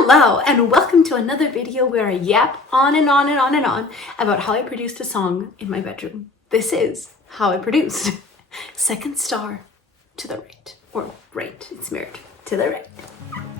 Hello and welcome to another video where I yap on and on and on and on about how I produced a song in my bedroom. This is how I produced Second Star to the Right, or right, it's mirrored to the right.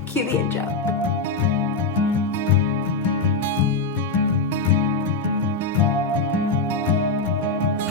Cue the intro.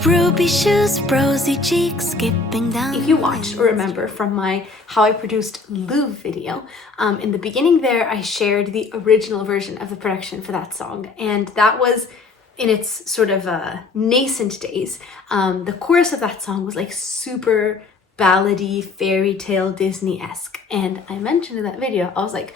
Ruby shoes, rosy cheeks, skipping down. If you watched or remember from my How I Produced Louvre video, in the beginning there I shared the original version of the production for that song, and that was in its sort of nascent days. The chorus of that song was like super ballady, fairy tale, Disney-esque, and I mentioned in that video, I was like,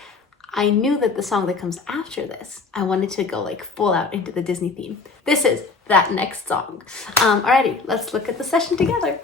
I knew that the song that comes after this, I wanted to go like full out into the Disney theme. This is that next song. Alrighty, let's look at the session together.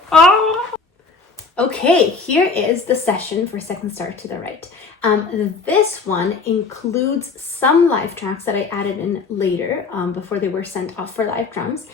Okay, here is the session for Second Star to the Right. This one includes some live tracks that I added in later, before they were sent off for live drums,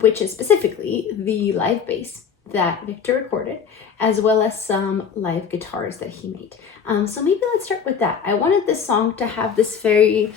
which is specifically the live bass that Victor recorded, as well as some live guitars that he made. So maybe let's start with that. I wanted this song to have this very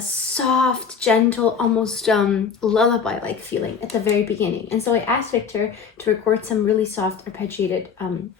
soft, gentle, almost lullaby-like feeling at the very beginning. And so I asked Victor to record some really soft arpeggiated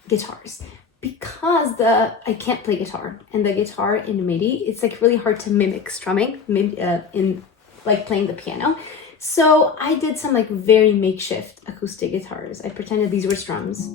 guitars, because I can't play guitar, and the guitar in MIDI, it's like really hard to mimic strumming in like playing the piano. So I did some like very makeshift acoustic guitars. I pretended these were strums.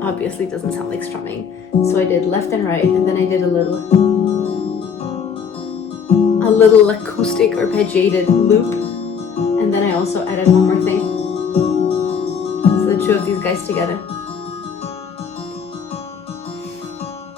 Obviously it doesn't sound like strumming. So I did left and right, and then I did a little acoustic arpeggiated loop. And then I also added one more thing. So the two of these guys together.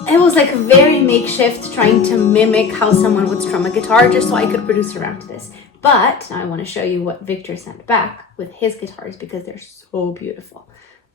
It was like very makeshift, trying to mimic how someone would strum a guitar just so I could produce around this. But now I want to show you what Victor sent back with his guitars, because they're so beautiful.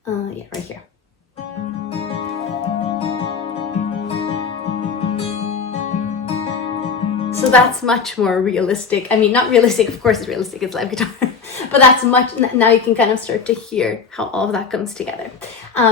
Yeah, right here. So that's much more realistic. I mean, not realistic, of course it's realistic, it's live guitar. But that's much, now you can kind of start to hear how all of that comes together.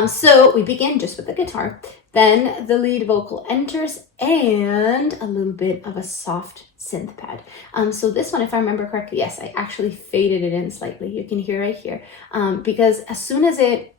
So we begin just with the guitar. Then the lead vocal enters and a little bit of a soft synth pad. So this one, if I remember correctly, yes, I actually faded it in slightly. You can hear right here. Because as soon as it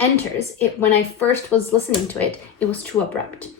enters, when I first was listening to it, it was too abrupt.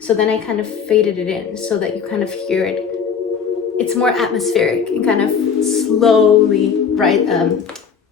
So then I kind of faded it in so that you kind of hear it. It's more atmospheric and kind of slowly,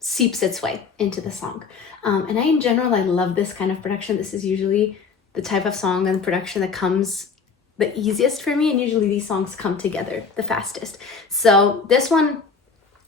seeps its way into the song. And in general, I love this kind of production. This is usually the type of song and production that comes the easiest for me, and usually these songs come together the fastest. So this one,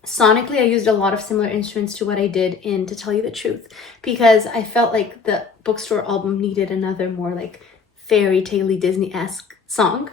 sonically, I used a lot of similar instruments to what I did in To Tell You the Truth, because I felt like the Bookstore album needed another more like fairy tale-y Disney-esque song.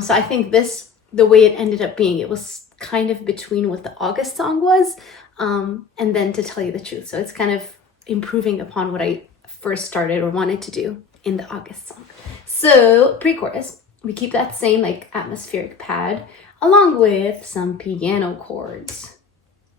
So I think this, the way it ended up being, it was kind of between what the August song was and then To Tell You the Truth. So it's kind of improving upon what I first started or wanted to do in the August song. So pre-chorus, we keep that same like atmospheric pad along with some piano chords.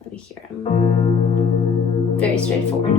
Let me hear them. Very straightforward.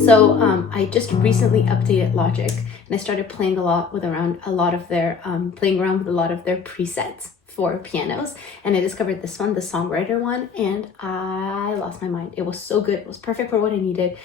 So I just recently updated Logic, and I started playing around with a lot of their presets for pianos, and I discovered this one, the Songwriter one, and I lost my mind. It was so good. It was perfect for what I needed.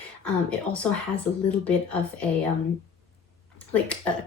It also has a little bit of a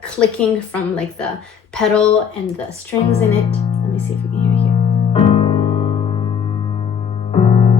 clicking from like the pedal and the strings in it. Let me see if we can hear it here.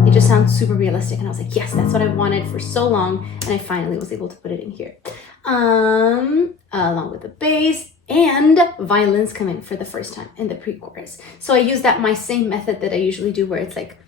It just sounds super realistic, and I was like, yes, that's what I wanted for so long, and I finally was able to put it in here. Along with the bass, and violins come in for the first time in the pre-chorus. So I use my same method that I usually do, where it's like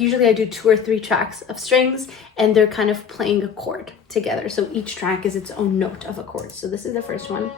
usually I do 2 or 3 tracks of strings, and they're kind of playing a chord together. So each track is its own note of a chord. So this is the first one.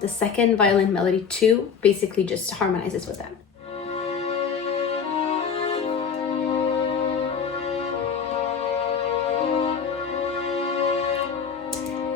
The second, violin melody 2, basically just harmonizes with that.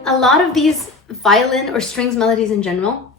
A lot of these violin or strings melodies in general,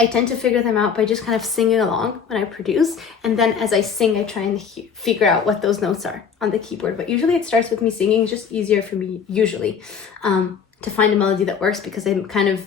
I tend to figure them out by just kind of singing along when I produce. And then as I sing, I try and figure out what those notes are on the keyboard. But usually it starts with me singing. It's just easier for me, usually, to find a melody that works because I'm kind of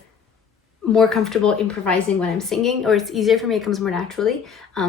more comfortable improvising when I'm singing, or it's easier for me, it comes more naturally.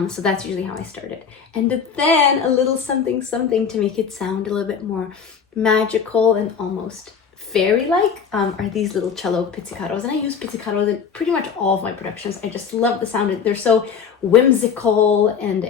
So that's usually how I started. And then a little something to make it sound a little bit more magical and almost fairy-like are these little cello pizzicatos. And I use pizzicatos in pretty much all of my productions. I just love the sound. They're so whimsical and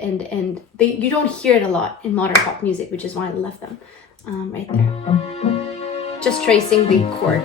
you don't hear it a lot in modern pop music, which is why I love them. Right there. Just tracing the chord.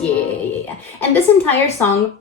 Yeah. And this entire song,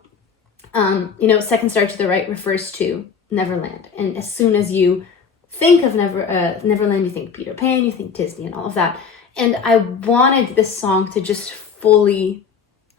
Second Star to the Right refers to Neverland. And as soon as you think of Neverland, you think Peter Pan, you think Disney and all of that. And I wanted this song to just fully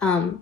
kind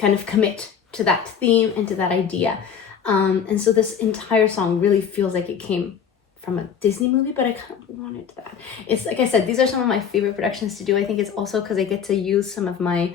of commit to that theme and to that idea. And so this entire song really feels like it came from a Disney movie, but I kind of wanted that. It's like I said, these are some of my favorite productions to do. I think it's also because I get to use some of my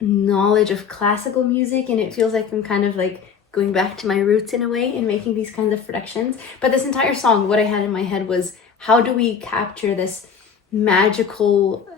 knowledge of classical music, and it feels like I'm kind of like going back to my roots in a way in making these kinds of productions. But this entire song, what I had in my head was, how do we capture this magical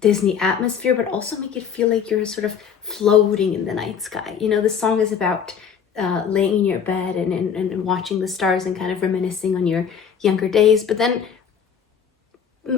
Disney atmosphere, but also make it feel like you're sort of floating in the night sky? This song is about laying in your bed and watching the stars and kind of reminiscing on your younger days, but then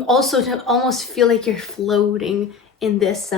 also to almost feel like you're floating in this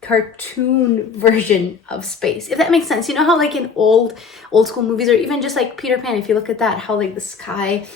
cartoon version of space, if that makes sense. You know how like in old school movies, or even just like Peter Pan, if you look at that, how like the sky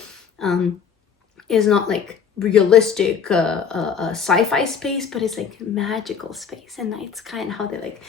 is not like realistic sci-fi space, but it's like magical space and night sky, and how they like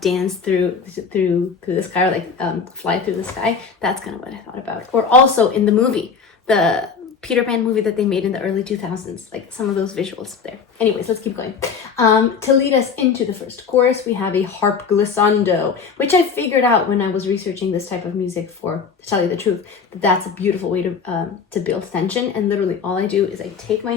dance through the sky, or like fly through the sky. That's kind of what I thought about. Or also in the movie, the Peter Pan movie that they made in the early 2000s, like some of those visuals there. Anyways, let's keep going. To lead us into the first chorus, we have a harp glissando, which I figured out when I was researching this type of music to tell you the truth, that's a beautiful way to build tension. And literally all I do is I take my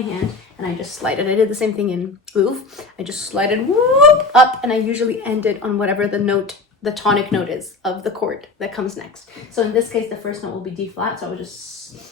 hand and I just slide it. I did the same thing in Oeuvre. I just slide it whoop, up, and I usually end it on whatever the tonic note is of the chord that comes next. So in this case, the first note will be D flat. So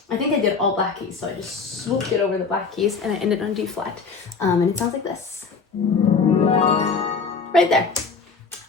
I think I did all black keys. So I just swooped it over the black keys and I ended on D flat. And it sounds like this. Right there.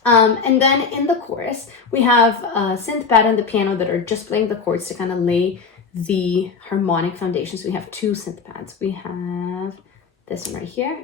And then in the chorus, we have a synth pad and the piano that are just playing the chords to kind of lay the harmonic foundation. So we have two synth pads. We have this one right here.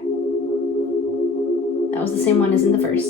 That was the same one as in the verse.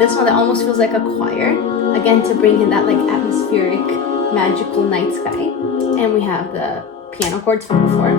This one that almost feels like a choir, again to bring in that like atmospheric, magical night sky. And we have the piano chords from before.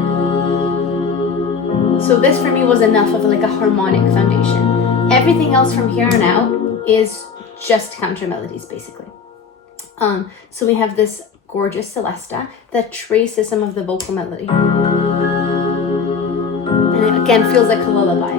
So this for me was enough of like a harmonic foundation. Everything else from here on out is just counter melodies, basically. So we have this gorgeous celesta that traces some of the vocal melody. And it again feels like a lullaby.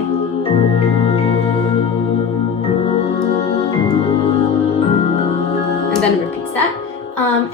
And then it repeats that.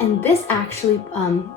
And this actually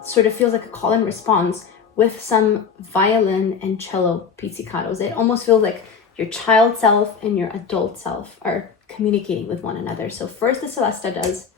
sort of feels like a call and response with some violin and cello pizzicatos. It almost feels like your child self and your adult self are communicating with one another. So first the celesta does.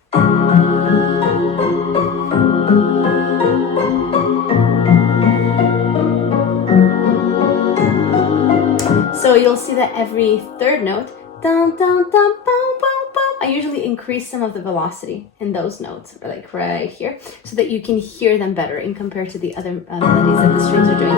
So you'll see that every third note, dum, dum, dum, bum, bum, bum, I usually increase some of the velocity in those notes, like right here, so that you can hear them better in compared to the other melodies that the strings are doing.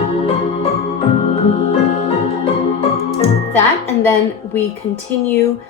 That, and then we continue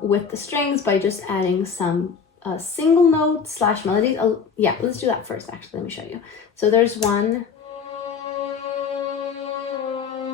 with the strings by just adding some single note / melodies. Yeah, let's do that first, actually. Let me show you. So there's one.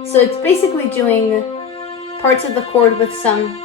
So it's basically doing parts of the chord with some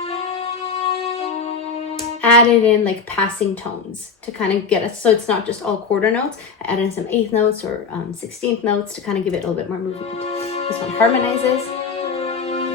added in like passing tones to kind of get us, so it's not just all quarter notes. I added in some 8th notes or 16th notes to kind of give it a little bit more movement. This one harmonizes.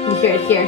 You hear it here.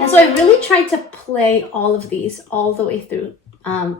And so I really tried to play all of these all the way through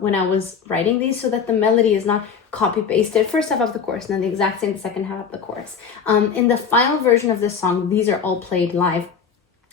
when I was writing these, so that the melody is not copy pasted first half of the chorus and then the exact same the second half of the chorus. In the final version of this song, these are all played live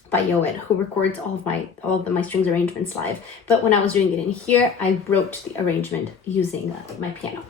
by Yoed, who records all of my strings arrangements live. But when I was doing it in here, I wrote the arrangement using my piano.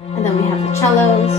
And then we have the cellos.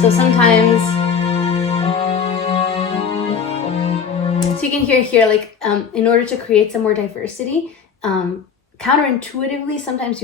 So sometimes, so you can hear here, like, in order to create some more diversity, counterintuitively, sometimes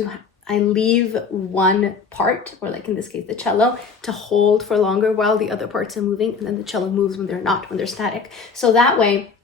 I leave one part, or like in this case, the cello, to hold for longer while the other parts are moving, and then the cello moves when they're static. So that way,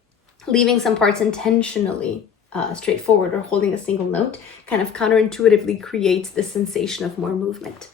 leaving some parts intentionally straightforward or holding a single note kind of counterintuitively creates the sensation of more movement,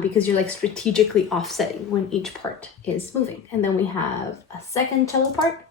because you're like strategically offsetting when each part is moving. And then we have a second cello part.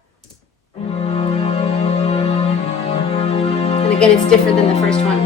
And again, it's different than the first one.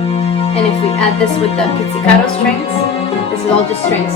And if we add this with the pizzicato strings, this is all just strings.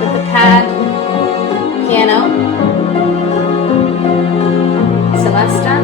With the pad, piano, celesta,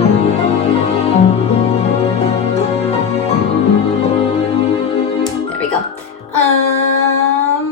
there we go.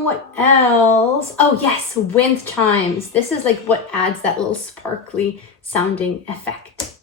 What else? Oh yes, wind chimes. This is like what adds that little sparkly sounding effect.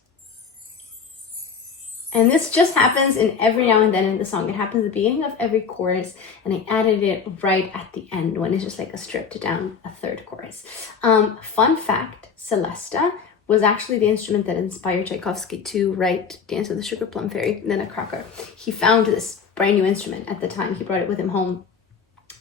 And this just happens in every now and then in the song. It happens at the beginning of every chorus, and I added it right at the end when it's just like a stripped down a third chorus. Fun fact, celesta was actually the instrument that inspired Tchaikovsky to write Dance of the Sugar Plum Fairy, Nutcracker. He found this brand new instrument at the time. He brought it with him home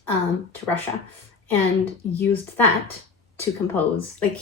to Russia and used that to compose. Like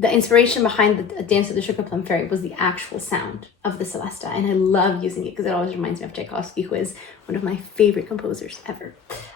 the inspiration behind the Dance of the Sugar Plum Fairy was the actual sound of the celesta, and I love using it because it always reminds me of Tchaikovsky, who is one of my favorite composers ever.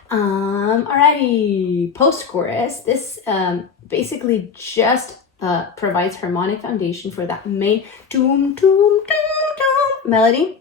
Alrighty, post-chorus. This basically just provides harmonic foundation for that main doom, doom, doom, doom melody.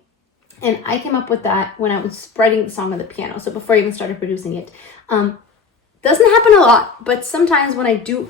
And I came up with that when I was writing the song on the piano. So before I even started producing it. Doesn't happen a lot, but sometimes when I do,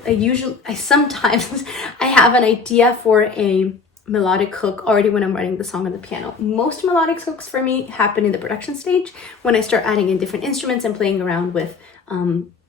sometimes I have an idea for a melodic hook already when I'm writing the song on the piano. Most melodic hooks for me happen in the production stage when I start adding in different instruments and playing around with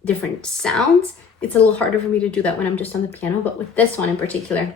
different sounds. It's a little harder for me to do that when I'm just on the piano, but with this one in particular,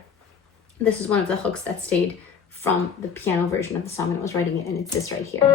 this is one of the hooks that stayed from the piano version of the song when I was writing it, and it's this right here.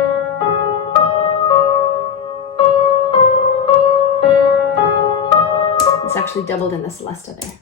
It's actually doubled in the celesta there.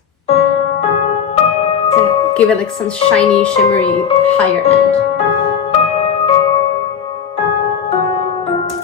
To give it like some shiny, shimmery, higher end.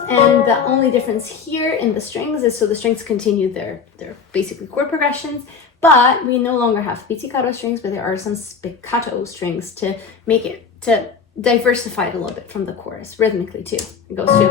And the only difference here in the strings is, so the strings continue their basically chord progressions, but we no longer have pizzicato strings, but there are some spiccato strings to make it, to diversify it a little bit from the chorus, rhythmically too. It goes to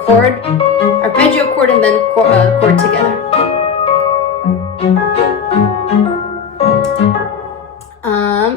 chord, arpeggio chord, and then chord together.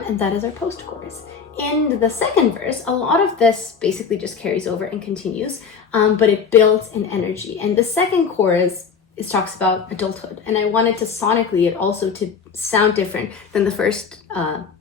And that is our post-chorus. In the second verse, a lot of this basically just carries over and continues, but it builds in energy. And the second chorus talks about adulthood, and I wanted to sonically it also to sound different than the first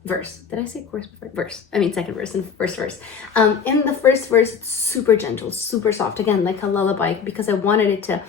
verse. Did I say chorus before? Verse. I mean second verse and first verse. In the first verse, it's super gentle, super soft, again like a lullaby, because I wanted it to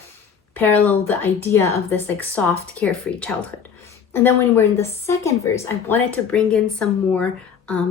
parallel the idea of this like soft, carefree childhood. And then when we're in the second verse, I wanted to bring in some more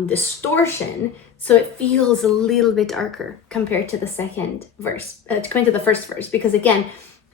distortion, so it feels a little bit darker compared to the second verse, compared to the first verse, because again,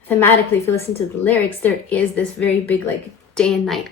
thematically, if you listen to the lyrics, there is this very big like day and night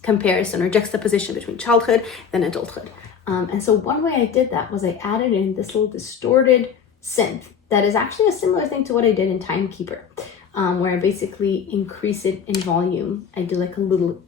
comparison or juxtaposition between childhood and adulthood. And so one way I did that was I added in this little distorted synth that is actually a similar thing to what I did in Timekeeper, where I basically increase it in volume. I do like a little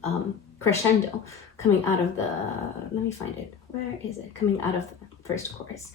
crescendo coming out of the, let me find it. Where is it? Coming out of the first chorus.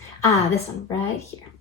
This one right here.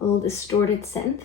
A little distorted synth.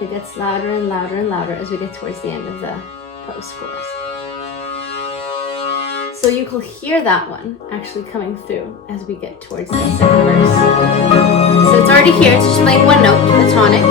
It gets louder and louder and louder as we get towards the end of the post-chorus. So you can hear that one actually coming through as we get towards the second verse. So it's already here, it's just playing one note, the tonic.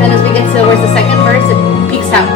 And then as we get towards the second verse, it peaks out.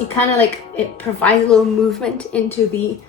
It kind of like, it provides a little movement into the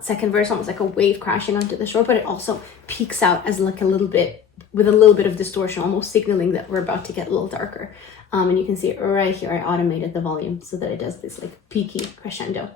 second verse, almost like a wave crashing onto the shore, but it also peaks out as like a little bit, with a little bit of distortion, almost signaling that we're about to get a little darker. And you can see it right here. I automated the volume so that it does this like peaky crescendo.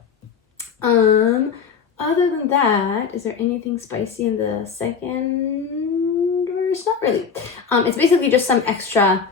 Other than that, is there anything spicy in the second verse? Not really. It's basically just some extra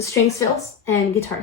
strings fills and guitar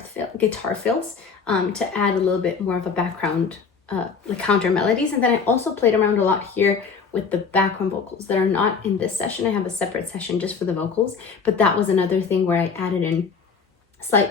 fills to add a little bit more of a background, like counter melodies. And then I also played around a lot here with the background vocals that are not in this session. I have a separate session just for the vocals, but that was another thing where I added in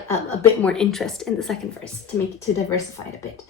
a bit more interest in the second verse to diversify it a bit.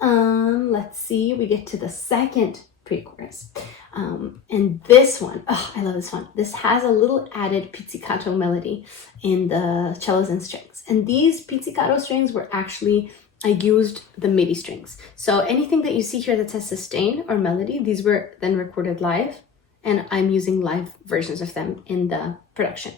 Let's see, we get to the second pre-chorus. And this one, oh, I love this one. This has a little added pizzicato melody in the cellos and strings. And these pizzicato strings were actually, I used the MIDI strings. So anything that you see here that says sustain or melody, these were then recorded live. And I'm using live versions of them in the production,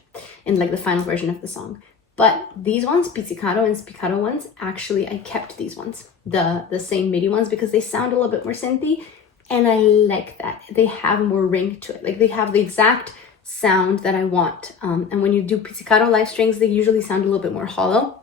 in like the final version of the song. But these ones, pizzicato and spiccato ones, actually I kept these ones, the same MIDI ones, because they sound a little bit more synthy, and I like that. They have more ring to it. Like they have the exact sound that I want. And when you do pizzicato live strings, they usually sound a little bit more hollow.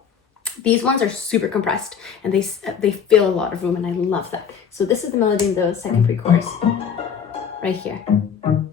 These ones are super compressed and they fill a lot of room, and I love that. So this is the melody in the second pre-chorus, right here.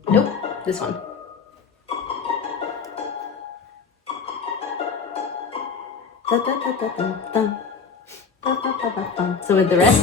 Nope, this one. So with the rest.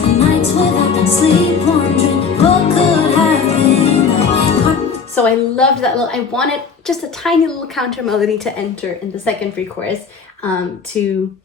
So I loved that little, I wanted just a tiny little counter melody to enter in the second pre-chorus to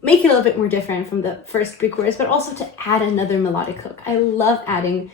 make it a little bit more different from the first pre-chorus, but also to add another melodic hook. I love adding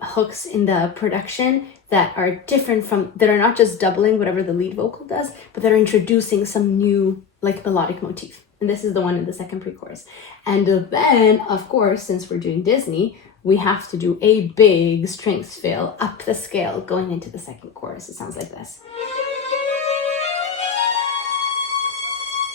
hooks in the production that are different from, that are not just doubling whatever the lead vocal does, but that are introducing some new like melodic motif. And this is the one in the second pre-chorus. And then, of course, since we're doing Disney, we have to do a big strings fill up the scale going into the second chorus. It sounds like this.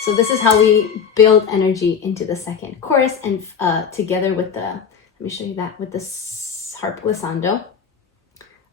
So this is how we build energy into the second chorus, and together with the, let me show you that, with the harp glissando.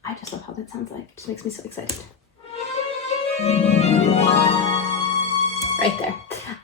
I just love how that sounds like. It just makes me so excited. Right there.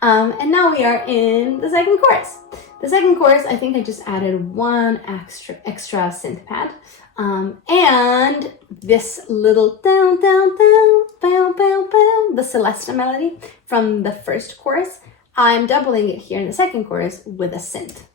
And now we are in the second chorus. The second chorus, I think I just added one extra synth pad. And this little down, down, down, bow, bow, bow, the Celesta melody from the first chorus, I'm doubling it here in the second chorus with a synth.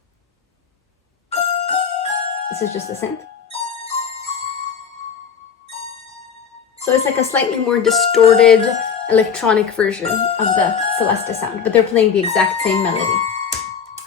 This is just a synth. So it's like a slightly more distorted electronic version of the Celesta sound, but they're playing the exact same melody.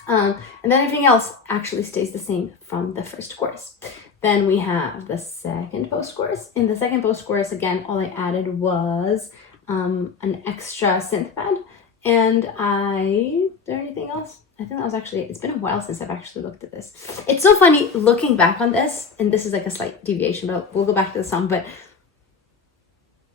And then everything else actually stays the same from the first chorus. Then we have the second post-chorus. In the second post-chorus, again, all I added was an extra synth pad. And is there anything else? I think that was actually, it's been a while since I've actually looked at this. It's so funny looking back on this, and this is like a slight deviation, but we'll go back to the song, but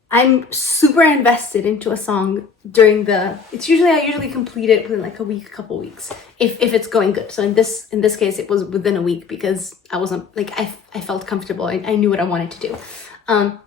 I'm super invested into a song during I usually complete it within like a week, a couple weeks, if it's going good. So in this case, it was within a week because I wasn't like, I felt comfortable. I knew what I wanted to do. And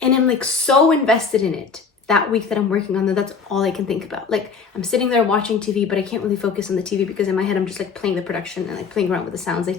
I'm like so invested in it that week that I'm working on that. That's all I can think about. Like I'm sitting there watching TV, but I can't really focus on the TV because in my head, I'm just like playing the production and like playing around with the sounds. I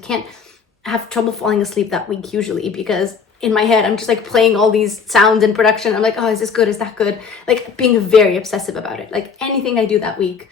have trouble falling asleep that week usually because in my head, I'm just like playing all these sounds in production. I'm like, oh, is this good? Is that good? Like being very obsessive about it. Like anything I do that week,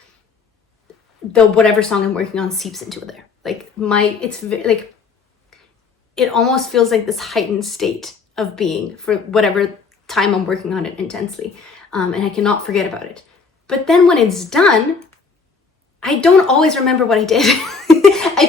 whatever song I'm working on seeps into there. Like it almost feels like this heightened state of being for whatever time I'm working on it intensely. And I cannot forget about it. But then when it's done, I don't always remember what I did. I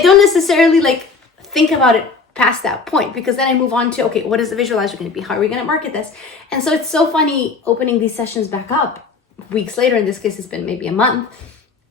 don't necessarily like think about it past that point, because then I move on to, okay, what is the visualizer going to be? How are we going to market this? And so it's so funny opening these sessions back up weeks later. In this case, it's been maybe a month,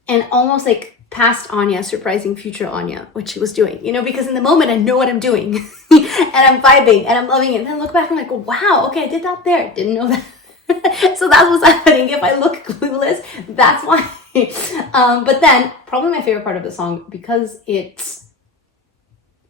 and almost like past Anja surprising future Anja what she was doing, you know, because in the moment I know what I'm doing and I'm vibing and I'm loving it. And then I look back, I'm like, wow, okay, I did that there. Didn't know that. So that's what's happening. If I look clueless, that's why. But then probably my favorite part of the song, because it's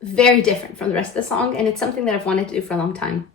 very different from the rest of the song, and it's something that I've wanted to do for a long time.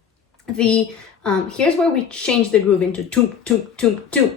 Here's where we change the groove into toom, toom, toom, toom,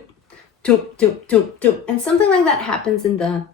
toom, toom, toom, toom. And something like that happens in the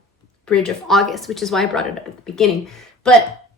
bridge of August, which is why I brought it up at the beginning. But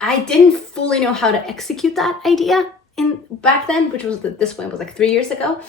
I didn't fully know how to execute that idea back then, which was this point was like 3 years ago.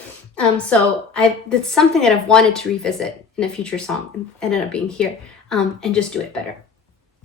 So it's something that I've wanted to revisit in a future song, and ended up being here, and just do it better.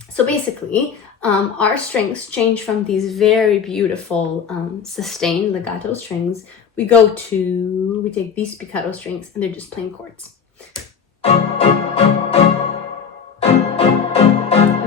So basically, our strings change from these very beautiful sustained legato strings. We take these spiccato strings, and they're just plain chords.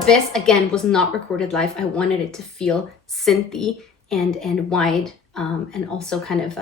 This again was not recorded live. I wanted it to feel synthy and wide, and also kind of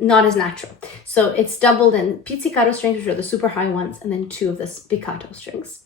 not as natural. So it's doubled in pizzicato strings, which are the super high ones, and then 2 of the spiccato strings.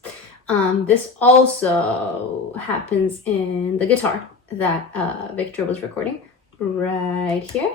This also happens in the guitar that Victor was recording right here.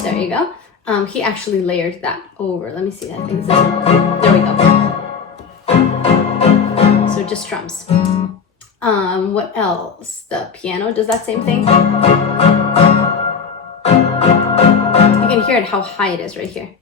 There you go. He actually layered that over. Let me see that. I think this one. There we go. So just strums. What else? The piano does that same thing. You can hear it, how high it is right here.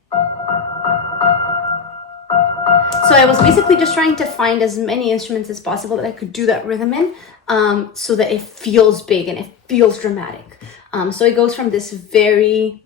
So I was basically just trying to find as many instruments as possible that I could do that rhythm in, so that it feels big and it feels dramatic. So it goes from this very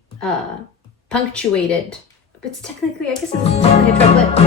punctuated, it's technically, I guess it's technically a triplet.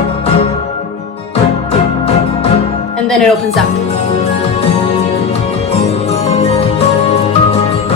And then it opens up.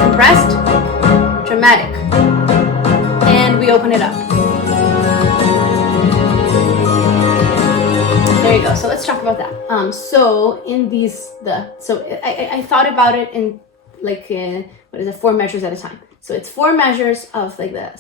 Compressed, dramatic, and we open it up. There you go. So let's talk about that. So in these, I thought about it in like, 4 measures at a time. So it's 4 measures of like the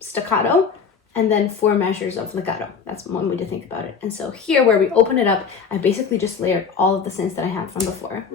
staccato, and then 4 measures of legato. That's one way to think about it. And so here, where we open it up, I basically just layered all of the synths that I had from before.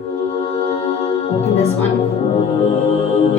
And this one,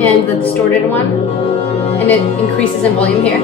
and the distorted one, and it increases in volume here.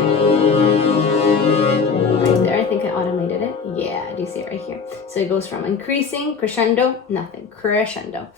Right there, I think I automated it. Yeah, do you see it right here? So it goes from increasing, crescendo, nothing, crescendo,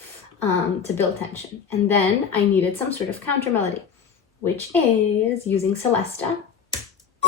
to build tension. And then I needed some sort of counter melody, which is using Celesta. So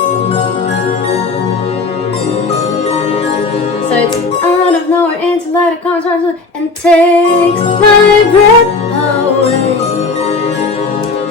it's out of nowhere into light, it comes and takes my breath away.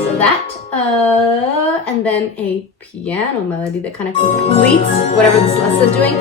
So that, and then a piano melody that kind of completes whatever the Celesta is doing.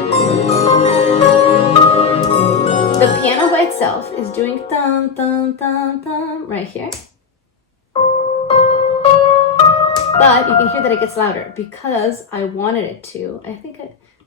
The piano by itself is doing dum dum dum dum right here. But you can hear that it gets louder because I wanted it to. I think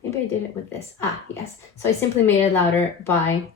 maybe I did it with this. Yes. So I simply made it louder by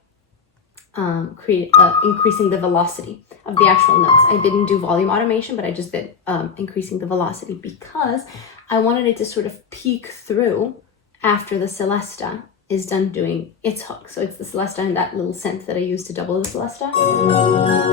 increasing the velocity of the actual notes. I didn't do volume automation, but I just did increasing the velocity because I wanted it to sort of peek through after the Celesta is done doing its hook. So it's the Celesta and that little synth that I used to double the Celesta.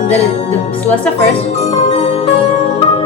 And then the Celesta first.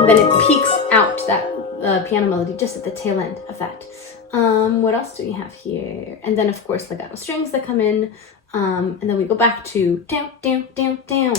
Then it peaks out that piano melody just at the tail end of that. What else do we have here? And then of course legato strings that come in, and then we go back to down, down, down, down,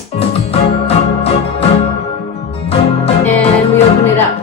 and we open it up.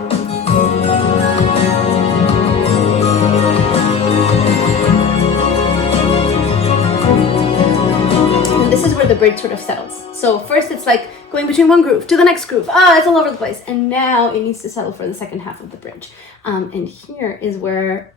And this is where the bridge sort of settles. So first it's like going between one groove to the next groove. It's all over the place. And now it needs to settle for the second half of the bridge. And here is where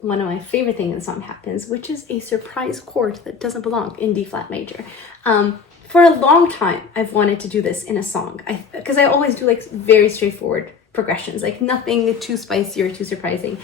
one of my favorite things in the song happens, which is a surprise chord that doesn't belong in D flat major. For a long time, I've wanted to do this in a song. Because I always do like very straightforward progressions, like nothing too spicy or too surprising.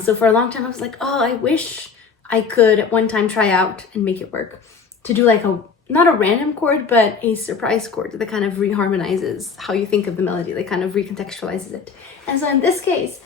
So for a long time, I was like, I wish I could at one time try out and make it work to do like not a random chord, but a surprise chord that kind of reharmonizes how you think of the melody, that kind of recontextualizes it. And so in this case,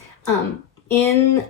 in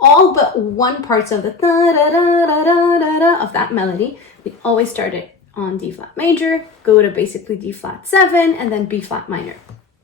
all but one parts of the da da da da da da da of that melody, we always start it on D flat major, go to basically D flat 7, and then B flat minor.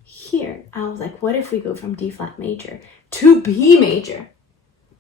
Here, I was like, what if we go from D flat major to B major?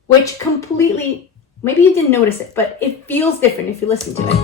Which completely, maybe you didn't notice it, but it feels different if you listen to it.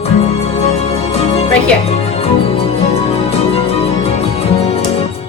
Right here.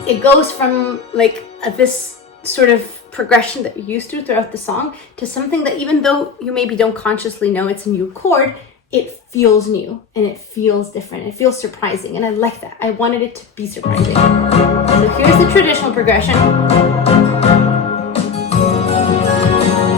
It goes from like this sort of progression that you're used to throughout the song to something that, even though you maybe don't consciously know it's a new chord, it feels new and it feels different. It feels surprising, and I like that. I wanted it to be surprising. So here's the traditional progression.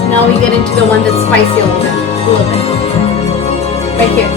Now we get into the one that's spicy a little bit. Right here.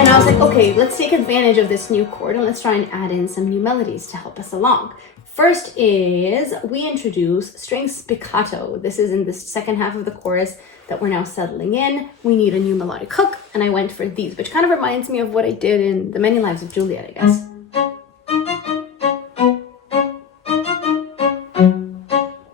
And I was like, okay, let's take advantage of this new chord and let's try and add in some new melodies to help us along. First is we introduce string spiccato. This is in the second half of the chorus that we're now settling in. We need a new melodic hook, and I went for these, which kind of reminds me of what I did in The Many Lives of Juliet, I guess.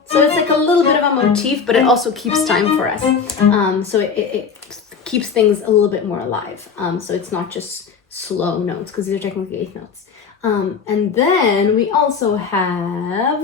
So it's like a little bit of a motif, but it also keeps time for us. So it keeps things a little bit more alive. So it's not just slow notes, because these are technically eighth notes. And then we also have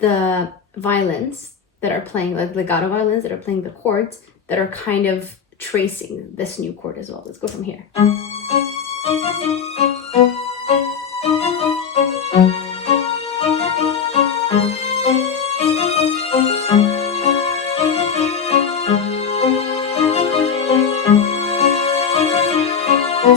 the violins that are playing, like legato violins that are playing the chords that are kind of tracing this new chord as well. Let's go from here.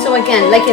So again, like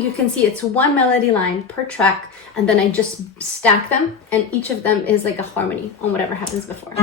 you can see it's one melody line per track, and then I just stack them, and each of them is like a harmony on whatever happens before.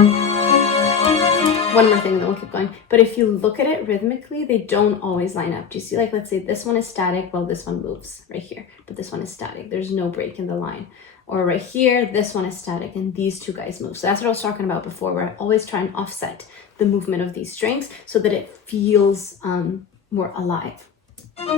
One more thing, then we'll keep going. But if you look at it rhythmically, they don't always line up. Do you see, like, let's say this one is static, well, this one moves right here, but this one is static. There's no break in the line. Or right here, this one is static, and these two guys move. So that's what I was talking about before, where I always try and offset the movement of these strings so that it feels more alive. And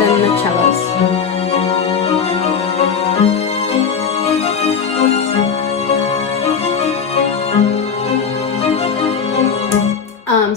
then the cellos.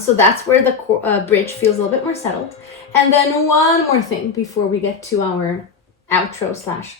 So that's where the bridge feels a little bit more settled. And then one more thing before we get to our outro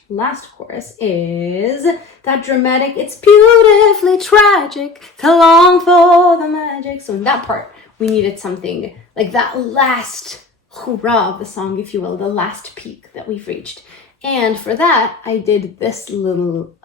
/ last chorus is that dramatic, it's beautifully tragic to long for the magic. So in that part, we needed something like that last hurrah of the song, if you will, the last peak that we've reached. And for that, I did this little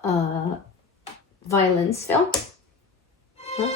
violins fill. Huh?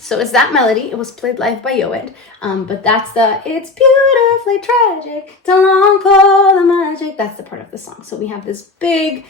So it's that melody. It was played live by Yoed, but that's the it's beautifully tragic to long for the magic. That's the part of the song. So we have this big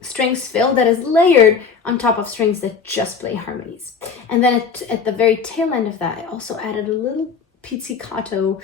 strings fill that is layered on top of strings that just play harmonies. And then at the very tail end of that, I also added a little pizzicato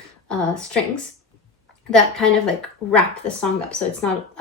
strings that kind of like wrap the song up. So it's not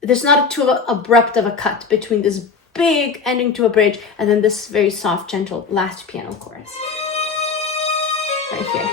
there's not too abrupt of a cut between this big ending to a bridge and then this very soft, gentle last piano chorus. Right here.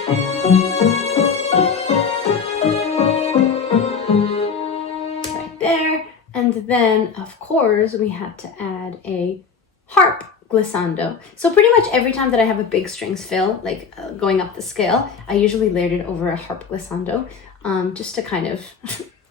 Right there. And then, of course, we had to add a harp glissando. So pretty much every time that I have a big strings fill, like going up the scale, I usually layered it over a harp glissando, just to kind of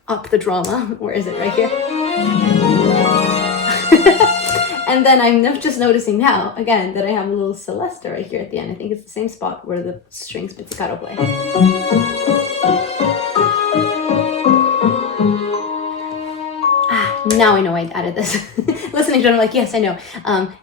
up the drama. Where is it? Right here. And then I'm just noticing now, again, that I have a little celesta right here at the end. I think it's the same spot where the strings pizzicato play. Now I know I added this. Listening to it, I'm like, yes, I know.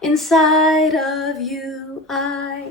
Inside of you,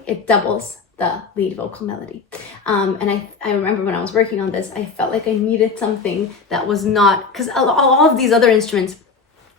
it doubles the lead vocal melody. And I remember when I was working on this, I felt like I needed something that was not, because all of these other instruments,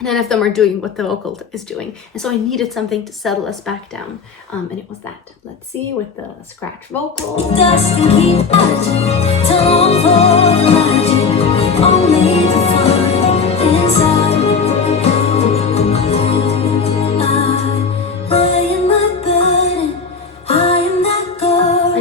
none of them are doing what the vocal is doing. And so I needed something to settle us back down. And it was that. Let's see with the scratch vocal. Dust and keep attitude, to long for the magic, only to find inside.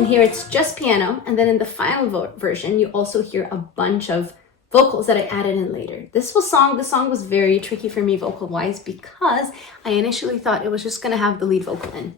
here it's just piano, and then in the final version, you also hear a bunch of vocals that I added in later. This song was very tricky for me vocal-wise because I initially thought it was just gonna have the lead vocal in,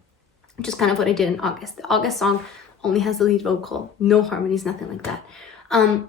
which is kind of what I did in August. The August song only has the lead vocal, no harmonies, nothing like that. And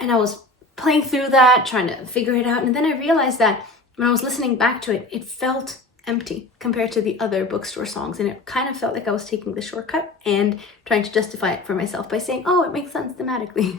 I was playing through that, trying to figure it out, and then I realized that when I was listening back to it, it felt empty compared to the other bookstore songs, and it kind of felt like I was taking the shortcut and trying to justify it for myself by saying, oh, it makes sense thematically.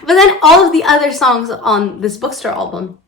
But then all of the other songs on this bookstore album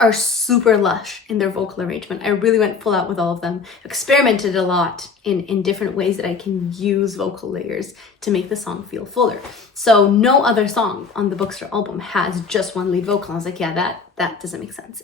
are super lush in their vocal arrangement. I really went full out with all of them, experimented a lot in different ways that I can use vocal layers to make the song feel fuller. So no other song on the bookstore album has just one lead vocal. I was like, yeah, that doesn't make sense.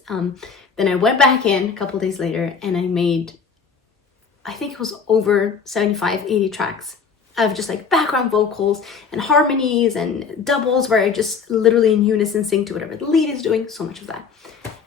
Then I went back in a couple days later and I made, I think it was over 75, 80 tracks of just like background vocals and harmonies and doubles where I just literally in unison sing to whatever the lead is doing, so much of that.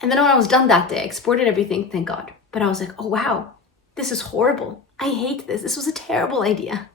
And then when I was done that day, I exported everything, thank God. But I was like, oh wow, this is horrible. I hate this. This was a terrible idea.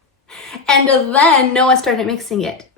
And then Noah started mixing it,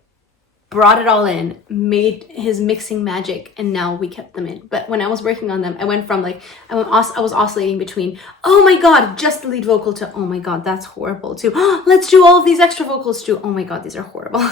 brought it all in, made his mixing magic, and now we kept them in. But when I was working on them, I went from like, I was oscillating between, oh my God, just the lead vocal, to, oh my God, that's horrible, to, oh, let's do all of these extra vocals, to, oh my God, these are horrible.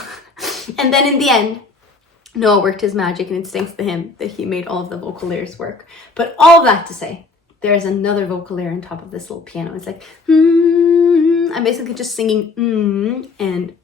And then in the end, Noah worked his magic, and it's thanks to him that he made all of the vocal layers work. But all of that to say, there's another vocal layer on top of this little piano. It's like, I'm basically just singing and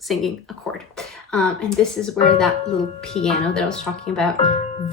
singing a chord. And this is where that little piano that I was talking about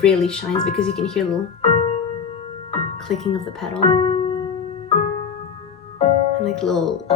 really shines, because you can hear a little clicking of the pedal and like little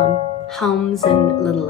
hums and little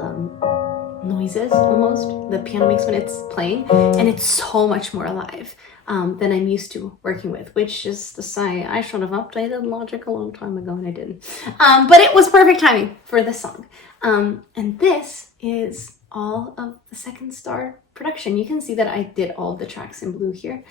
noises almost the piano makes when it's playing, and it's so much more alive than I'm used to working with, which is to say I should have updated Logic a long time ago and I didn't. But it was perfect timing for this song. And this is all of the Second Star production. You can see that I did all the tracks in blue here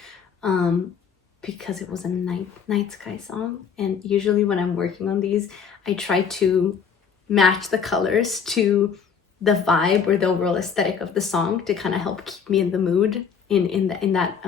because it was a night sky song, and usually when I'm working on these I try to match the colors to the vibe or the overall aesthetic of the song to kind of help keep me in the mood in that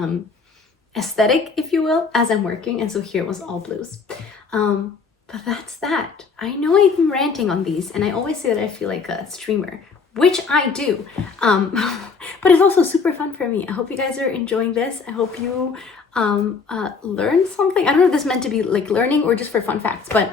aesthetic, if you will, as I'm working. And so here it was all blues. But that's that. I know I've been ranting on these, and I always say that I feel like a streamer, which I do. But it's also super fun for me. I hope you guys are enjoying this. I hope you learned something. I don't know if this meant to be like learning or just for fun facts, but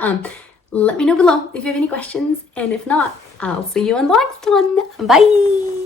let me know below if you have any questions. And if not, I'll see you on the next one. Bye!